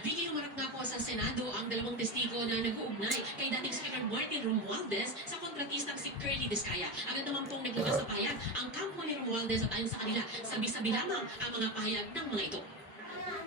Vicky, humarap nga po sa Senado ang dalawang testigo na nag-uugnay kay dating Speaker Martin Romualdez sa kontratistang si Curly Vizcaya. Agad naman pong naglabas sa pahayag ang kampo ni Romualdez at ayon sa kanila, sabi-sabi lamang ang mga pahayag ng mga ito.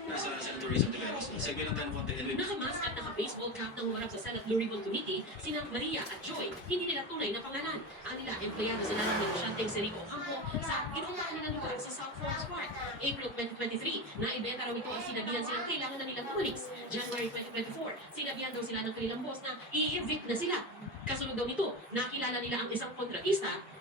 Nasa Senator Rizal Tiveros. Segue lang tayo ng konti. Nakamask at naka-baseball cap ng humarap sa Senate Blue Ribbon Committee, sina Maria at Joy, hindi nila tunay na pangalan. Ang nila, empleyado sila ng negosyanteng Serico Ocampo sa inumpahan nila lugar sa South Forks Park. April 2023, naibenta raw ito ang sinabihan silang kailangan na nilang umalis. January 2024, sinabihan daw sila ng kanilang boss na i-evict na sila. Kasunod daw nito, nakilala nila ang isang kontratista,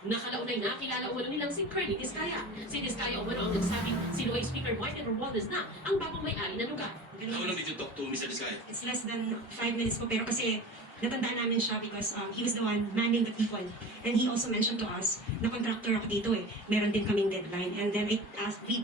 nakalaunay nakilala umano nilang si Curly Vizcaya. Si Vizcaya umano ang nagsabing si Loy Speaker Martin Romualdez na ang bagong may-ari ng lugar. How long did you talk to Mr. Vizcaya? It's less than 5 minutes po, pero kasi natandaan namin siya because he was the one manning the people. And he also mentioned to us na contractor ako dito eh. Meron din kaming deadline. And then we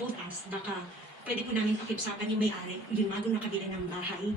both asked, baka pwede po namin pakipsapan yung may-ari, yung bagong nakabili ng bahay.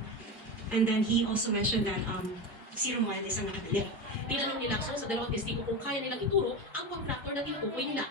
And then he also mentioned that si Romualdez ang nakabili. Tinanong ni Lacson sa dalawang testigo kung kaya nilang ituro ang contractor na tinutukoy nila.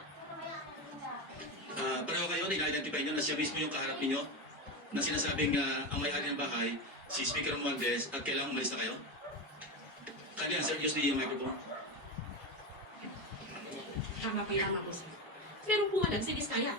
Pareho kayo, nila-identify nyo na siya mismo yung kaharap ninyo na sinasabing ang may-ari ng bahay, si Speaker Romualdez, at kailangan umalis na kayo? Kaya answer, use the microphone. Tama po sir. Pero pumalag si Vizcaya.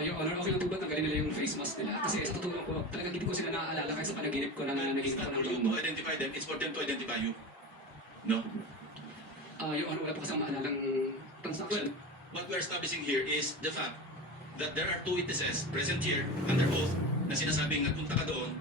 Your Honor, okay lang po ba tanggalin nila yung face mask nila? Kasi sa totoo lang po, talagang hindi ko sila naaalala kahit sa panaginip ko na It's naginip ko not ng for you to identify them, it's for them to identify you. No? Your Honor, wala po kasang maalalang transaction. What we're establishing here is the fact that there are two witnesses present here under oath na sinasabing nagpunta ka doon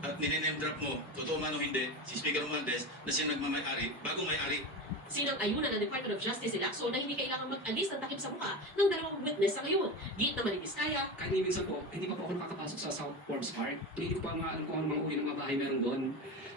at nine-name drop mo, totoo man o hindi, si Speaker Romualdez na siya nagmamay-ari, bagong may-ari. Sinang-ayunan ng Department of Justice si Lacson na hindi kailangan mag-alis ng takip sa mukha ng dalawang witness sa ngayon. Giit naman ni Vizcaya, Kahit minsan po, hindi pa po ako nakakapasok sa South Forbes Park. Hindi ko pa nga alam kung anong mga uri ng mga bahay meron doon.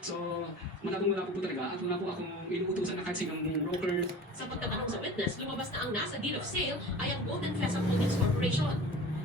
So, wala po talaga at wala po akong inuutusan na kahit sinong broker. sa pagtatanong sa witness, lumabas na ang nasa deal of sale ay ang Golden Fesa Holdings Corporation.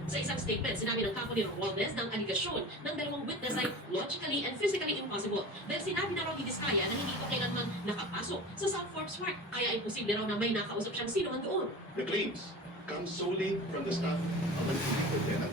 Sa isang statement, sinabi ng kampo ni Romualdez ng aligasyon ng dalawang witness ay logically and physically impossible dahil sinabi na raw ni Vizcaya na hindi ito kailanman nakapasok sa South Forbes Park kaya imposible raw na may nakausap siyang sino man doon. The claims come solely from the staff of an lieutenant,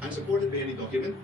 unsupported by any document,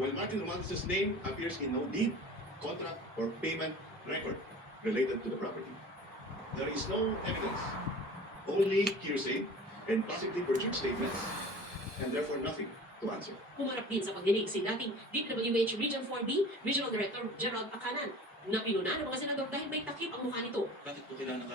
while Martin Romualdez's name appears in no deed, contract, or payment record related to the property. There is no evidence, only hearsay and possibly perjured statements, and therefore nothing to answer. Humarap din sa pagdinig si dating DPWH Region 4B Regional Director Gerald Pacanan na pinuna ng mga senador dahil may takip ang mukha nito. Bakit po kailangan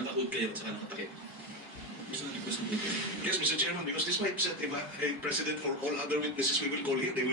naka-hood kayo at saka nakatakip? Gusto na request mo Yes, Mr. Chairman, because this might set a precedent for all other witnesses we will call here. They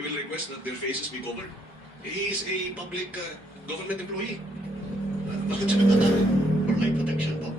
will request that their faces be covered. He is a public government employee. Bakit siya nagtatalo? For eye protection po.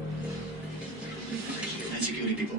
And security po.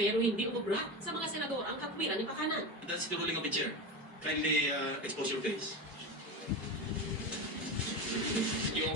Pero hindi umubra sa mga senador ang katwiran ni Pacanan. That's the ruling of the chair. Kindly expose your face.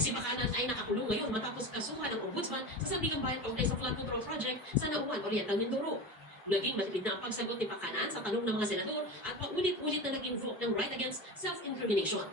Si Pacanan ay nakakulong ngayon matapos kasuhan ng ombudsman sa Sandigan Bayan Kaugnay sa Flood Control Project sa Nauan, Oriental Mindoro. Naging matipid na ang pagsagot ni Pacanan sa tanong ng mga senador at paulit-ulit na nag-invoke ng right against self-incrimination.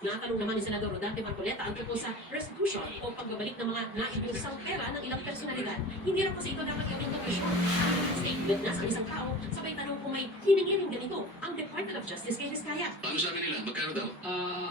Natanong naman ni Senador Rodante Marcoleta ang tungkol sa restitution o pagbabalik ng mga naibusang pera ng ilang personalidad. Hindi raw kasi ito dapat gawing komisyon. Ang state witness ang isang tao, sabay tanong kung may hiningi rin ganito ang Department of Justice kay Vizcaya. Ano sabi nila? Magkano daw?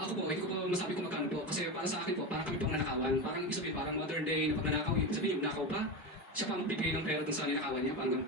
Ako po, hindi ko po masabi kung magkano po. Kasi para sa akin po, parang kami pang nanakawan. Parang ibig sabihin, parang modern day na pagnanakaw. Ibig sabihin, yung nakaw pa. Siya pa ang bigay ng pera dun sa ninakawan niya. Parang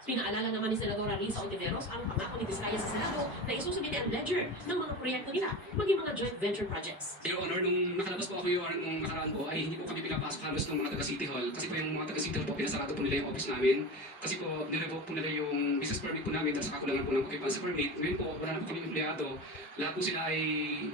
Pinaalala naman ni Senadora Risa Ontiveros ang pangako ni Vizcaya sa Senado na isusubite ang ledger ng mga proyekto nila, maging mga joint venture projects. Your Honor, nung nakalabas po ako nung nakaraan po, ay hindi po kami pinapasok halos ng mga taga City Hall. Kasi po yung mga taga City Hall po, pinasarado po nila yung office namin. Kasi po, nirevoke po nila yung business permit po namin at sa kakulangan po ng occupancy permit. Ngayon po, wala na po kami empleyado. Lahat po sila ay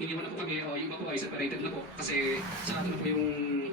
iniwan na po kami, o yung iba po ay separated na po. Kasi sarado na po yung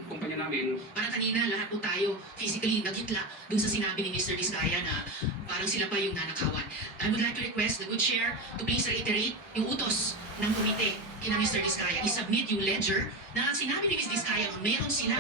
kumpanya namin. Parang kanina, lahat po tayo physically nagitla dun sa sinabi ni Mr. Vizcaya na parang sila pa yung nanakawan. I would like to request the good chair to please reiterate yung utos ng komite kina Mr. Vizcaya. I-submit yung ledger na sinabi ni Ms. Vizcaya na meron sila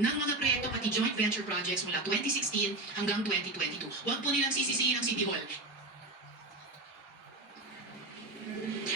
ng mga proyekto pati joint venture projects mula 2016 hanggang 2022. Huwag po nilang sisisihin ang City Hall.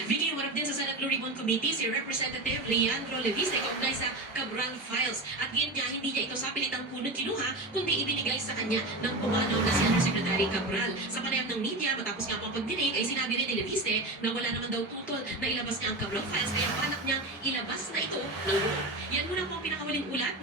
Vicky, humarap din sa Senate Blue Ribbon Committee si Representative Leandro Leviste kaugnay sa Cabral files. At yun niya, hindi niya ito sa pilitang punong kinuha, kundi ibinigay sa kanya ng pumanaw na si Undersecretary Cabral. Sa panayam ng media, matapos nga pang pagdinig, ay sinabi rin ni Leviste na wala naman daw tutol na ilabas niya ang Cabral files, kaya balak niyang ilabas na ito ng buo. Yan muna po ang pinakawaling ulat.